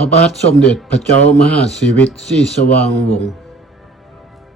ระบาทสมเด็จพระเจ้ามหาสิริศรีสว่างวงศ์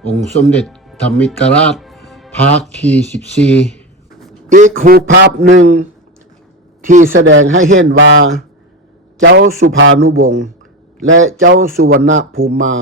องค์สมเด็จธรรมิกราชภาคที่14อีกรูปภาพหนึ่งที่แสดงให้เห็นว่าเจ้าสุภานุวงศ์และเจ้าสุวรรณภูมิมา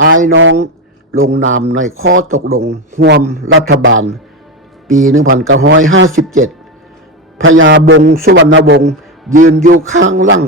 อายน้องลงนามในข้อตกลงร่วมรัฐบาลปี1957พญาบงสุวรรณวงศ์ยืนอยู่ข้างหลัง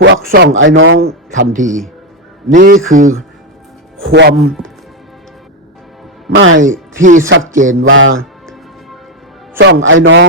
พวกซ่องไอ้น้องทันทีนี่คือความหมายที่ชัดเจนว่าซ่องไอ้น้อง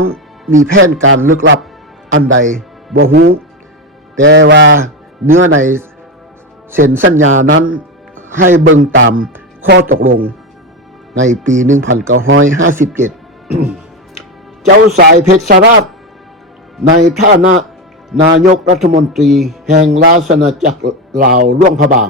มีแผนการลึกลับอันใดบ่ฮู้แต่ว่าเนื้อในเซ็นสัญญานั้นให้เบิ่งตามข้อตกลงในปี1957 เจ้าสายเพชรสราชในฐานะนายกรัฐมนตรีแห่งราชอาณาจักรลาวหลวงพระบาง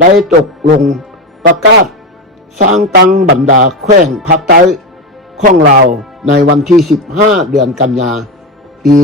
ได้ตกลงประกาศสร้างตั้งบรรดาแขวงภาคใต้ของลาวในวันที่15เดือนกันยาปี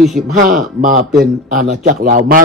1945มาเป็นอาณาจักรลาวใหม่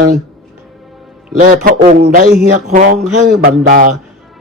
และพระองค์ได้เรียกร้องให้บรรดา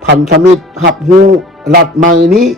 พันธมิตรรับรู้รัฐใหม่นี้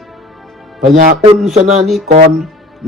พญาอุนสนานิกร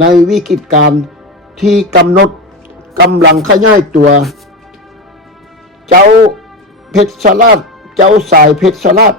ในวิกฤตการณ์ที่กำหนดกำลังขยายตัวเจ้าเพชรสราชเจ้าสายเพชรสราช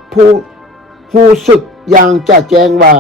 ผู้สึกอย่างจะแจ้งว่า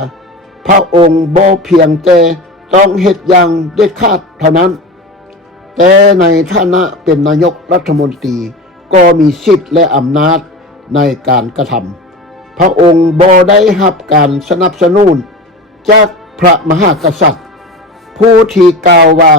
พระองค์บ่เพียงแต่ต้องเฮ็ดอย่างเด็ดขาดเท่านั้นแต่ในฐานะเป็นนายกรัฐมนตรีก็มีสิทธิ์และอำนาจในการกระทำพระองค์บ่ได้รับการสนับสนุนจากพระมหากษัตริย์ผู้ที่กล่าวว่า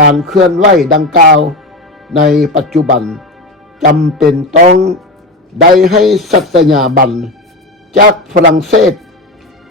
การเคลื่อนไหวดังกล่าวในปัจจุบันจำเป็นต้องได้ให้สัตยาบันจากฝรั่งเศส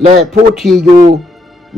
และผู้ที่อยู่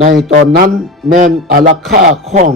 ในตอนนั้นแม่นอารักขาของ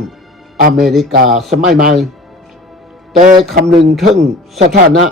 อเมริกาสมัยใหม่แต่คำนึงถึงสถานะ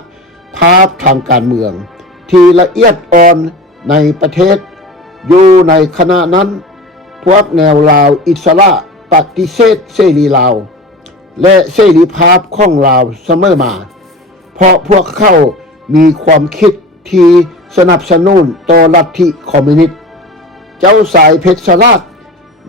ภาพทางการเมืองที่ละเอียดอ่อนในประเทศอยู่ในขณะนั้นพวกแนวลาวอิสระปฏิเสธเสรีลาวและเสรีภาพของลาวเสมอมาเพราะพวกเขามีความคิดที่สนับสนุนต่อลัทธิคอมมิวนิสต์เจ้าสายเพชรสราช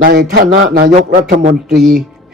ในฐานะนายกรัฐมนตรี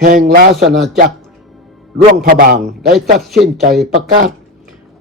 แห่งราชอาณาจักรหลวงพระบางได้ตัดสินใจประกาศ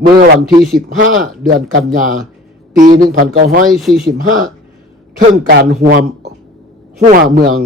เมื่อวันที่15เดือนกันยาปี1945ถึงการหัวเมือง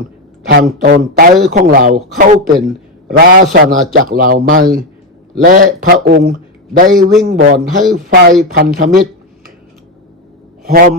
ทางตอนใต้ของลาวเข้าเป็นราชอาณาจักรลาวใหม่และพระองค์ได้วิ่งบอนให้ฝ่ายพันธมิตรยอม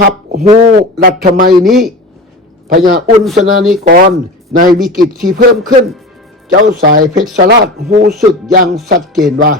รับฮู้รัฐใหม่นี้พญาอุนสนานิกรในวิกฤตที่เพิ่มขึ้นเจ้าสายเพชรสราชรู้สึกอย่างชัดเจนว่า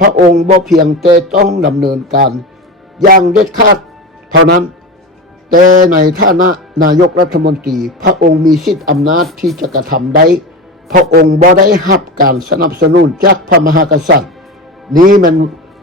พระองค์บ่เพียงแต่ต้องดำเนินการอย่างเด็ดขาดเท่านั้นแต่ในฐานะนายกรัฐมนตรีพระองค์มีสิทธิอำนาจที่จะกระทำได้พระองค์บ่ได้รับการสนับสนุนจากพระมหากษัตริย์นี้มัน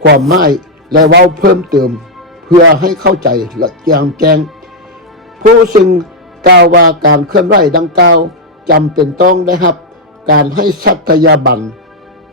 ความหมายและเว้าเพิ่มเติมเพื่อให้เข้าใจและแจ่มแจ้งผู้ซึ่งกล่าวว่าการเคลื่อนไหวดังกล่าวจำเป็นต้องได้รับการให้สัตยาบัน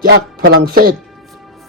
จากฝรั่งเศส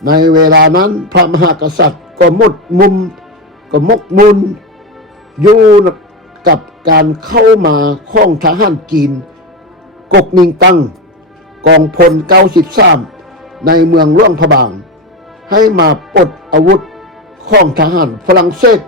ในเวลานั้นพระมหากษัตริย์ก็มกมุนอยู่กับการเข้ามาของทหารจีนกกมิงตังกองพล93ในเมืองหลวงพระบางให้มาปลดอาวุธของทหารฝรั่งเศส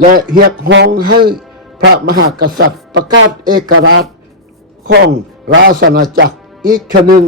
และเรียกร้องให้พระมหากษัตริย์ประกาศเอกราชของราชอาณาจักรอีกครั้งหนึ่ง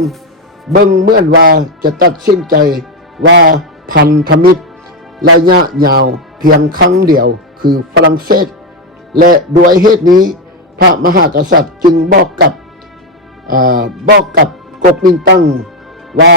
เบิ่งเหมือนว่าจะตัดสินใจว่าพันธมิตรระยะยาวเพียงครั้งเดียวคือฝรั่งเศสและด้วยเหตุนี้พระมหากษัตริย์จึงบอกกับกกมินตังว่า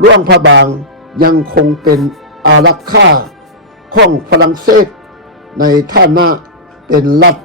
หลวงพระบางยังคงเป็นอารักขาของฝรั่งเศสในฐานะเป็นรัฐ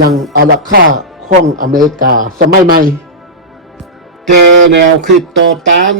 ยังอารักขาของอเมริกาสมัยใหม่แต่แนวคิดต่อต้าน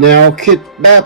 แนวคิดแบบ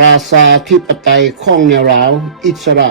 ราชาธิปไตยของแนวลาวอิสระ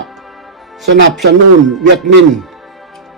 สนับสนุนเวียดมิน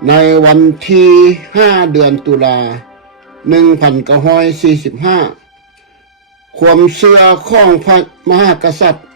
ในวันที่5เดือนตุลา1945 ความเชื่อของพระมหากษัตริย์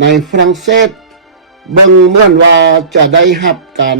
ในฝรั่งเศสเบิ่งเหมือนว่าจะได้รับการ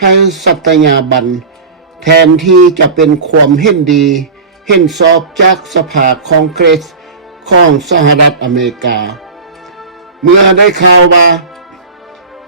ให้สัตยาบันแทนที่จะเป็นความเห็นดีเห็นชอบจากสภาคองเกรสของสหรัฐอเมริกาเมื่อได้ข่าวว่า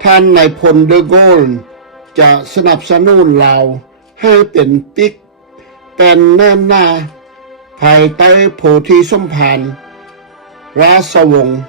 ท่านนายพลเดอโกลจะสนับสนุนลาวให้เป็นปิกเป็นแน่นหน้าภายใต้โพธิสมภารราชวงศ์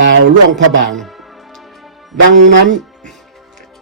ลาวหลวงพระบางดังนั้น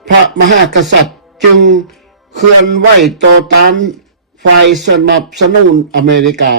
พระมหากษัตริย์จึงเคลื่อนไหวต่อต้านฝ่ายสนับสนุนอเมริกา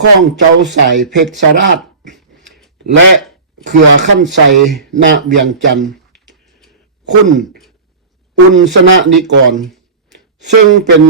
ของเจ้าสายเพชรราชและเขื่อขั้นใสณเวียงจันทร์คุณอุณสนนิกรซึ่งเป็น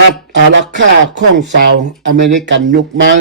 รัฐอารักขาของชาวอเมริกันยุคใหม่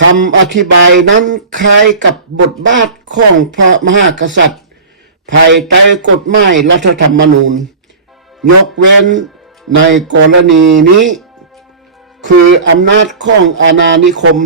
คำอธิบายนั้นคล้ายกับบทบาทของพระมหากษัตริย์ภายใต้กฎหมายรัฐธรรมนูญยกเว้นในกรณีนี้คืออำนาจของอาณานิคม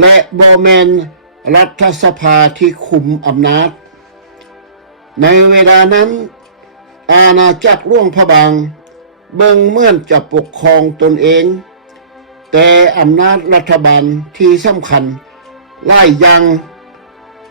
และบ่แม่นรัฐสภาที่คุมอำนาจในเวลานั้นอาณาจักรหลวงพระบางเบิ่งเหมือนจะปกครองตนเองแต่อำนาจรัฐบาลที่สำคัญหลายอย่าง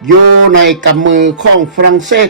อยู่ในกำมือของฝรั่งเศส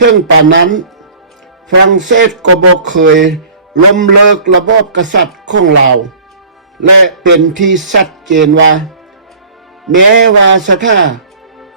ถึงป่านนั้นฝรั่งเศสก็บ่เคยล้มเลิกระบอบกษัตริย์ของลาวและเป็นที่ชัดเจนว่าแม้ว่าสถา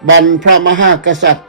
บันพระมหากษัตริย์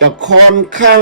จะค่อนข้าง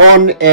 อ่อนแอ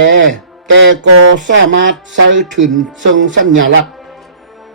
แต่ก็สามารถใส่ถึงซึ่งสัญลักษณ์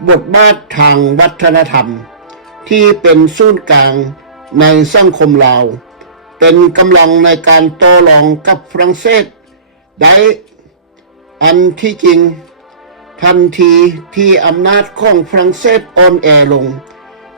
บทบาททางวัฒนธรรมที่เป็นศูนย์กลางในสังคมลาวเป็นกำลังในการต่อรองกับฝรั่งเศสได้อันที่จริงทันทีที่อำนาจของฝรั่งเศสอ่อนแอลง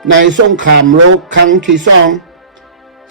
ในสงครามโลกครั้งที่สอง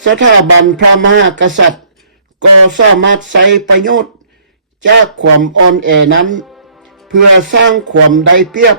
สถาบันพระมหากษัตริย์ก็สามารถใช้ประโยชน์จากความอ่อนแอนั้นเพื่อสร้างความได้เปรียบ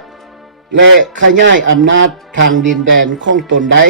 และขยายอำนาจทางดินแดนของตนได้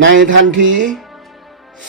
ในทันที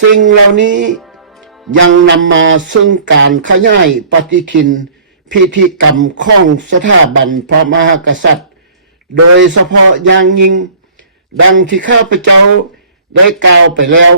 สิ่งเหล่านี้ยังนำมาซึ่งการขยายปฏิทินพิธีกรรมของสถาบันพระมหากษัตริย์โดยเฉพาะอย่างยิ่งดังที่ข้าพเจ้าได้กล่าวไปแล้ว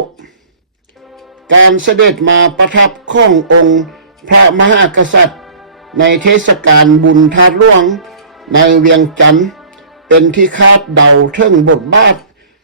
การเสด็จมาประทับขององค์พระมหากษัตริย์ในเทศกาลบุญธาตุหลวงในเวียงจันทร์เป็นที่คาดเดาถึงบทบาท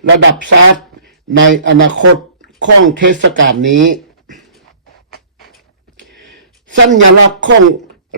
ระดับชาติในอนาคตของเทศกาลนี้สัญลักษณ์ของ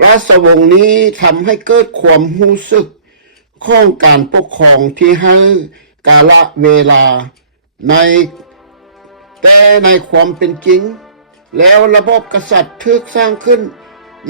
ราชวงศ์นี้ทำให้เกิดความรู้สึกของการปกครองที่ให้กาลเวลาแต่ในความเป็นจริงแล้วระบบกษัตริย์ถูกสร้างขึ้น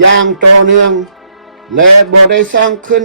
อย่างต่อเนื่องและบ่ได้สร้างขึ้น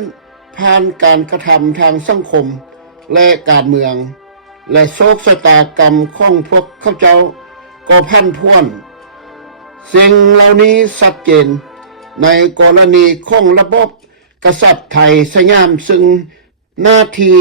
ผ่านการกระทำทางสังคมและการเมืองและโศกชะตากรรมของพวกเขาเจ้าก็พันพ้วนสิ่งเหล่านี้ชัดเจนในกรณีของระบบกษัตริย์ไทยสยามซึ่งหน้าที่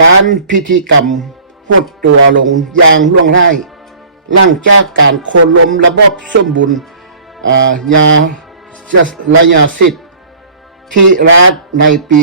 ด้านพิธีกรรมหดตัวลงอย่างล่วงไร้หลังจากการโค่นล้มระบบสมบูรณ์ระยะสิทธิ์ที่รัฐในปี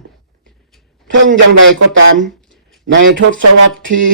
1932 ทั้งอย่างไรก็ตามในทศวรรษที่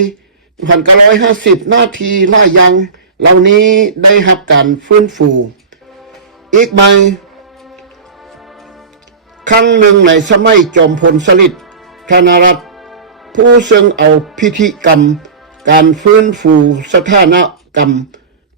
1950 หน้าที่หลายอย่างเหล่านี้ได้รับการฟื้นฟูอีกใบครั้งหนึ่งในสมัยจอมพลสฤษดิ์ธนรัตน์ผู้ซึ่งเอาพิธีกรรมการฟื้นฟูสถานกรรม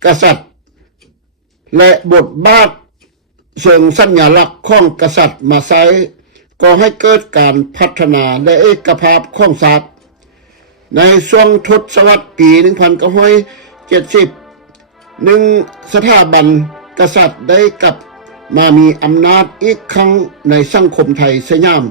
กษัตริย์และบทบาทเชิงสัญลักษณ์ของกษัตริย์มาใช้ก็ให้เกิดการพัฒนาและเอกภาพของชาติในช่วงทศวรรษปี 1970 สถาบันกษัตริย์ได้กลับมามีอำนาจอีกครั้งในสังคมไทยสยาม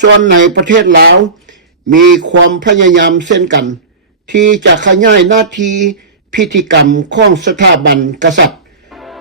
ส่วนในประเทศลาวมีความพยายามเช่นกันที่จะขยายหน้าที่พิธีกรรมของสถาบันกษัตริย์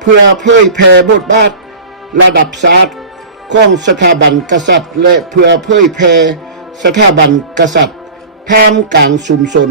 เพื่อเผยแผ่บทบาทระดับชาติ ของสถาบันกษัตริย์และเพื่อเผยแพร่สถาบันกษัตริย์ท่ามกลางชุมชน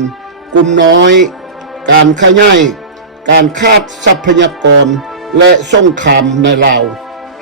กลุ่มน้อยการขยายการขาดทรัพยากรและสงครามในลาว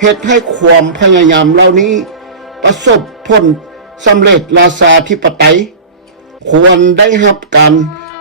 เฮ็ดให้ความพยายามเหล่านี้ประสบผลสำเร็จราชาธิปไตยควรได้รับการ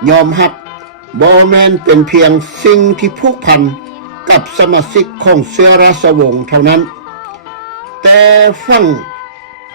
ยอมรับบ่แม่นเป็นเพียงสิ่งที่ผูกพันกับสมาชิกของเชื้อราชวงศ์เท่านั้นแต่ฟัง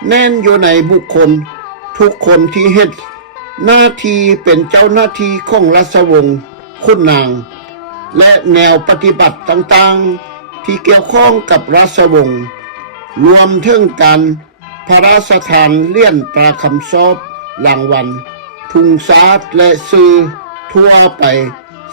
แน่นอยู่ในบุคคลทุกคนที่เฮ็ดหน้าที่เป็นเจ้าหน้าที่ของราชวงศ์ขุนนางและแนวปฏิบัติต่างๆที่เกี่ยวข้องกับราชวงศ์รวมถึงการพระราชทานเลี่ยนตราคำชอบรางวัลทุงสาดและสื่อทั่วไป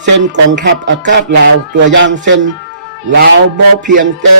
เส้นกองทัพอากาศลาวตัวอย่างเส้นลาวบ่เพียงแต่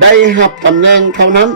ได้รับตำแหน่งเท่านั้น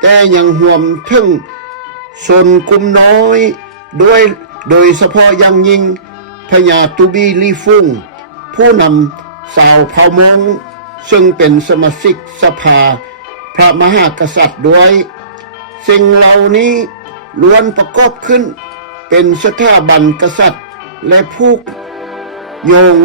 แต่ยังห่วมถึงชนกลุ่มน้อยด้วยโดยเฉพาะอย่างยิ่งพญาตุบีลีฟุงผู้นำชาวเผ่ามงซึ่งเป็นสมาชิกสภาพระมหากษัตริย์ด้วยสิ่งเหล่านี้ล้วนประกอบขึ้นเป็นสถาบันกษัตริย์และผูกโยง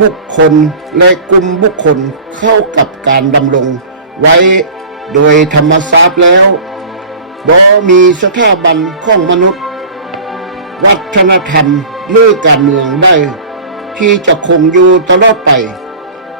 บุคคลและกลุ่มบุคคลเข้ากับการดำรงไว้โดยธรรมชาติแล้วบ่มีสถาบันของมนุษย์วัฒนธรรมหรือการเมืองได้ที่จะคงอยู่ตลอดไป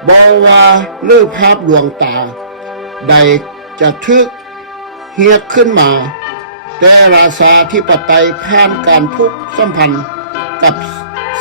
บ่ว่าหรือภาพลวงตาใดจะทึกเฮียกขึ้นมาแต่ราชาธิปไตยผ่านการผูกสัมพันธ์กับ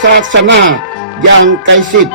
ศาสนาอย่างใกล้ชิด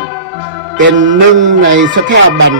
เป็นหนึ่งในสถาบัน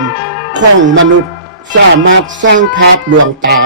ของมนุษย์สามารถสร้างภาพลวงตา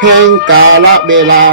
แห่งกาลเวลา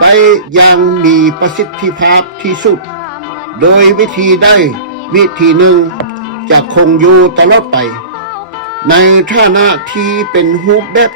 ได้อย่างมีประสิทธิภาพที่สุดโดยวิธีใดวิธีหนึ่งจะคงอยู่ตลอดไปในฐานะที่เป็นรูปแบบ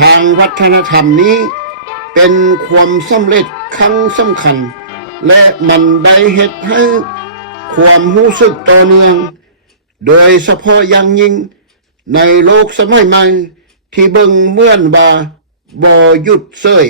ทางวัฒนธรรมนี้เป็นความสำเร็จครั้งสำคัญและมันได้เฮ็ดให้ความรู้สึกต่อเนื่องโดยเฉพาะอย่างยิ่งในโลกสมัยใหม่ที่เบิ่งเหมือนว่าบ่หยุดเซ้ย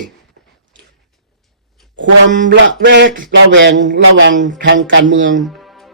ความละแวกระแวงระวังทางการเมือง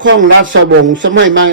ของราชวงศ์สมัยใหม่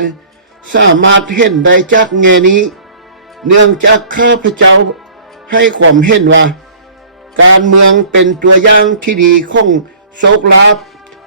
สามารถเห็นได้จากแง่นี้เนื่องจากข้าพเจ้าให้ความเห็นว่าการเมืองเป็นตัวอย่างที่ดีของโชคลาภ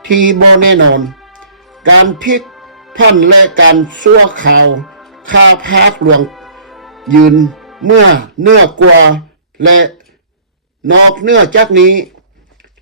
ที่บ่แน่นอนการพลิกผันและการซั่วข่าวข้าพากหลวงยืนเมื่อเนื้อกว่าและนอกเนื้อจากนี้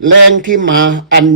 แรงที่มาอัน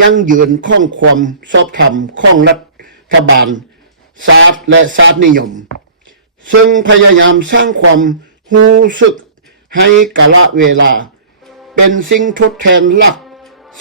ยั่งยืนของความชอบธรรมของรัฐบาลศาสตร์และศาสตร์นิยมซึ่งพยายามสร้างความรู้สึกให้กาลเวลาเป็นสิ่งทดแทนหลัก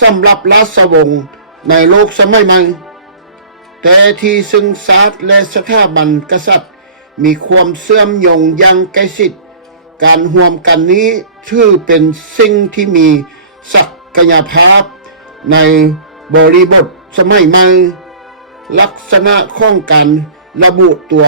สำหรับราชวงศ์ในโลกสมัยใหม่แต่ที่ซึ่งศาสตร์และสถาบันกษัตริย์มีความเชื่อมโยงอย่างใกล้ชิดการร่วมกันนี้ถือเป็นสิ่งที่มีศักยภาพในบริบทสมัยใหม่ลักษณะของการระบุตัว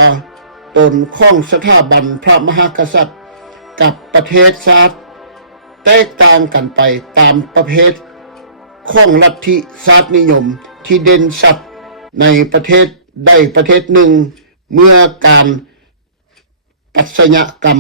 ตนของสถาบันพระมหากษัตริย์กับประเทศชาติแตกต่างกันไปตามประเภทของลัทธิศาสตร์นิยมที่เด่นชัดในประเทศใดประเทศหนึ่งเมื่อการปัชญกรรม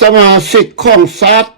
สมาชิกของศาสตร์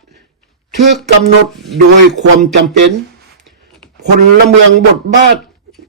ถูกกำหนดโดยความจำเป็นพลเมืองบทบาท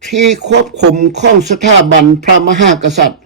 ที่ควบคุมของสถาบันพระมหากษัตริย์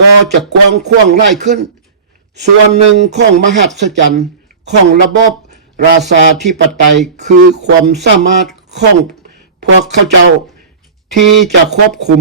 ก็จะกว้างขวางหลายขึ้นส่วนหนึ่งของมหัศจรรย์ของระบบราชาธิปไตยคือความสามารถของพวกเขาเจ้าที่จะควบคุม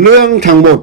เรื่องทั้งหมด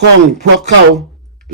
ของพวกเขา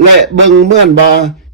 และเบิ่งเหมือนว่า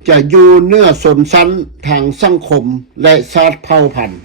จะอยู่เหนือชนชั้นทางสังคมและชาติเผ่าพันธุ์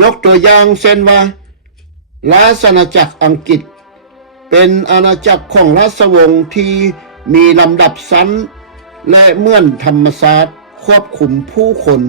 ยกตัวอย่างเช่นว่าราชอาณาจักรอังกฤษเป็นอาณาจักรของราชวงศ์ที่มีลำดับชั้นและเหมือนธรรมชาติควบคุมผู้คน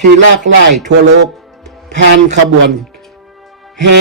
ที่หลากหลายทั่วโลกผ่านขบวนแห่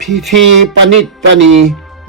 พิธีประณีตประณี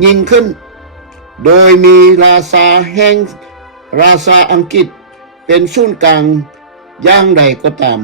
ยิ่งขึ้นโดยมีราชาแห่ง ราชาอังกฤษเป็นศูนย์กลางอย่างใดก็ตาม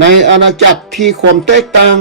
ในอาณาจักรที่ความแตกต่าง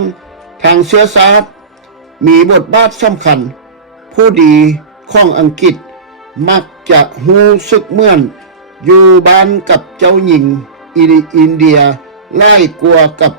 ทางเชื้อชาติมีบทบาทสำคัญ ผู้ดีของอังกฤษมักจะรู้สึกเหมือนอยู่บ้านกับเจ้าหญิงอินเดียไล่กลัวกับ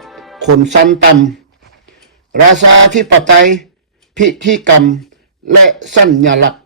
คนชั้นต่ำราชาธิปไตยพิธีกรรมและสัญลักษณ์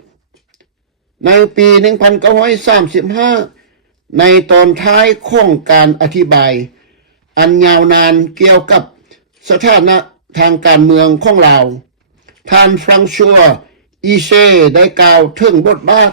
ในปี 1935 ในตอนท้ายของการอธิบายอันยาวนานเกี่ยวกับสถานะทางการเมืองของเราท่านฟรังซัวอีเซได้กล่าวถึงบทบาท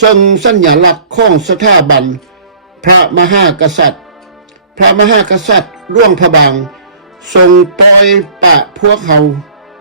ซึ่งสัญลักษณ์ของสถาบันพระมหากษัตริย์ร่วงพระบางทรงปล่อยปะพวกเขา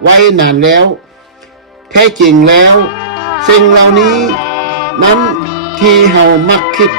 ไว้นานแล้วแท้จริงแล้วสิ่งเหล่านี้นั้นที่เฮามักคิด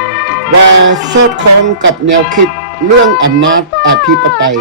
ว่าสอดคล้องกับแนวคิดเรื่องอำนาจอธิปไตย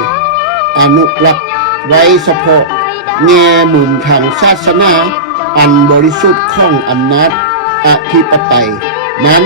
อนุรักษ์ไว้เฉพาะแง่มุมทางศาสนาอันบริสุทธิ์ของอำนาจอธิปไตยนั้น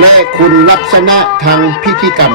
และคุณลักษณะทางพิธีกรรม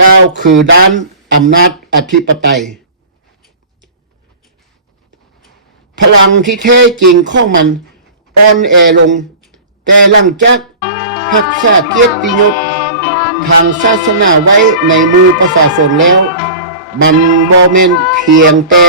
ก้าวคือด้านอำนาจอธิปไตยพลังที่แท้จริงของมันอ่อนแอลงแต่หลังจากรักษาเกียรติยศทางศาสนาไว้ในมือประชาชนแล้วมันบ่แม่นเพียงแต่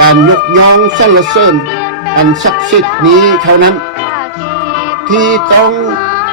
การยกย่องสรรเสริญอันศักดิ์สิทธิ์นี้เท่านั้นที่ต้อง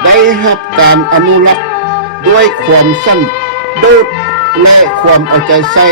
ได้รับการอนุรักษ์ด้วยความสันโดษและความเอาใจใส่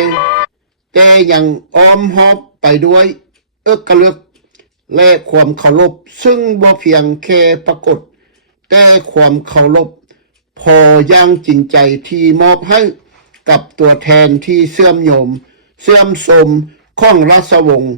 แต่ยังอ้อมหอบไปด้วยเอกลักษณ์และความเคารพซึ่งบ่เพียงแค่ปรากฏแต่ความเคารพพออย่างจริงใจที่มอบให้กับตัวแทนที่เสื่อมโทรมของราชวงศ์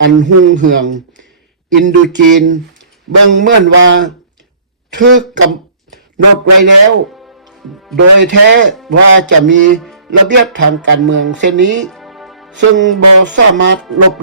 อันหุ่งเหืองอินโดจีนเบิ่งเหมือนว่าถูกกำหนดไว้แล้วโดยแท้ว่าจะมีระเบียบทางการเมืองเช่นนี้ซึ่งบ่สามารถลบ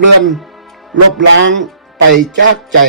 ล้างไปจากใจ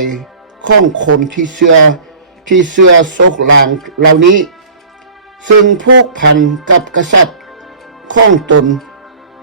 ของคนที่เชื่อโศกลางเหล่านี้ซึ่งผูกพันกับกษัตริย์ของตน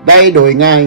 ได้โดยง่าย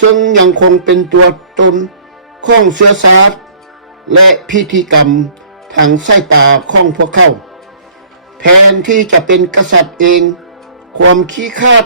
ซึ่งยังคงเป็นตัวตนของเชื้อชาติและพิธีกรรมทางสายตาของพวกเขาแทนที่จะเป็นกษัตริย์เองความขี้คาด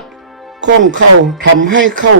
ของเขาทำให้เขา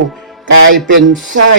กลายเป็นไส้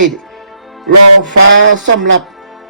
รอฟ้าสำหรับ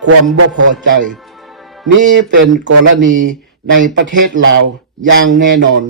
ความบ่พอใจนี่เป็นกรณีในประเทศลาวอย่างแน่นอน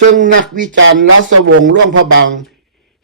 ซึ่งนักวิจารณ์ราชวงศ์ร่วงพระบาง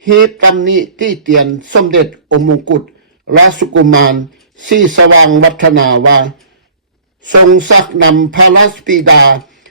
ฮีบตำหนิที่เตียนสมเด็จอมงกุฎราชกุมารศรีสว่างวัฒนาว่าทรงซักนำพระราชบิดา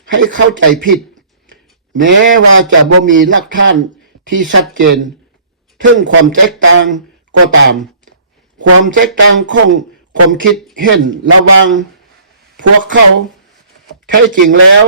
ให้เข้าใจผิดแม้ว่าจะบ่มีหลักฐานที่ชัดเจนถึงความแตกต่างก็ตามความแตกต่างของความคิดเห็นระหว่างพวกเขาแท้จริงแล้ว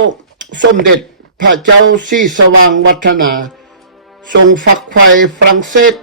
สมเด็จพระเจ้าศรีสว่างวัฒนาทรงฝักใฝ่ฝรั่งเศส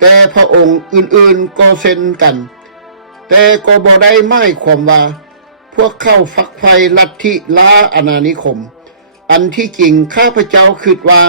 แต่พระองค์อื่นๆก็เช่นกันแต่ก็บ่ได้หมายความว่าพวกเขาฝักใฝ่ลัทธิล้าอาณานิคมอันที่จริงข้าพเจ้าคิดว่า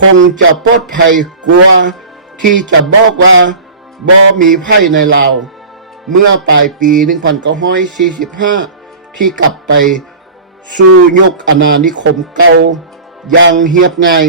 คงจะปลอดภัยกว่าที่จะบอกว่าบ่มีภัยในลาวเมื่อปลายปี 1945 ที่กลับไปสู่ยุคอาณานิคมเก่าอย่างเรียบง่าย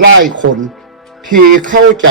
หลายคนที่เข้าใจ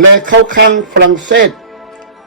และเข้าข้างฝรั่งเศส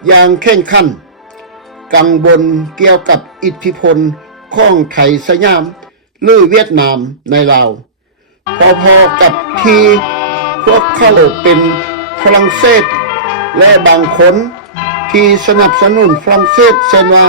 อย่างแข่งขันกังวลเกี่ยวกับอิทธิพลของไทยสยามหรือเวียดนามในลาวพอๆกับที่พวกเขาเป็นฝรั่งเศสและบางคนที่สนับสนุนฝรั่งเศสเช่นว่า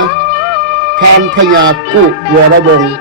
ท่านพญากุวรวงศ์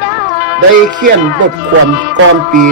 ได้เขียนบทความก่อนปี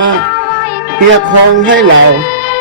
1945 เรียกร้องให้ลาว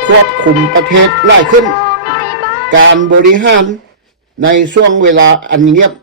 ควบคุมประเทศหลายขึ้นการบริหารในช่วงเวลาอันเงียบ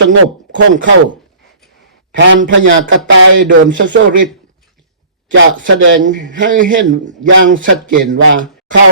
สงบของเขาท่านพญากระต่ายโดนสโสฤทธิ์จะแสดงให้เห็นอย่างชัดเจนว่าเขา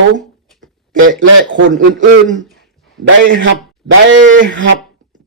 และคนอื่นๆได้รับ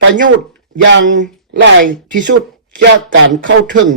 ประโยชน์ อย่างหลายที่สุดจากการเข้าถึง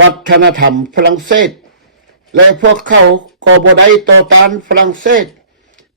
วัฒนธรรมฝรั่งเศสและพวกเขาก็บ่ได้ต่อต้านฝรั่งเศส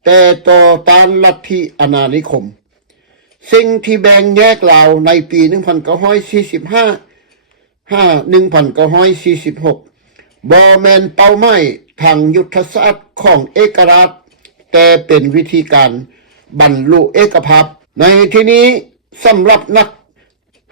แต่ต่อต้านลัทธิอาณานิคมสิ่งที่แบ่งแยกลาวในปี 1946 บ่แม่นเป้าหมายทางยุทธศาสตร์ของเอกราชแต่เป็นวิธีการบรรลุเอกภาพในที่นี้สำหรับนัก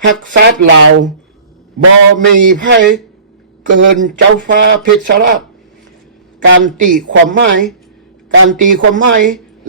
รักษาลาวบ่มีไผเกินเจ้าฟ้าเพชรราชการตีความหมาย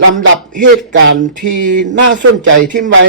ลำดับเหตุการณ์ที่น่าสนใจที่ไว้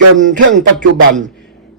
จนถึงปัจจุบัน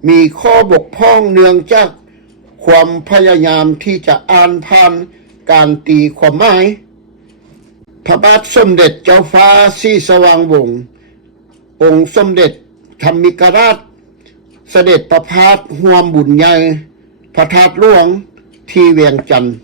มีข้อบกพร่องเนื่องจากความพยายามที่จะอ่านผ่านการตีความหมายพระบาทสมเด็จเจ้าฟ้าศรีสว่างวงศ์องค์สมเด็จธรรมิกราชเสด็จประพาสร่วมบุญใหญ่พระธาตุหลวงที่เวียงจันทร์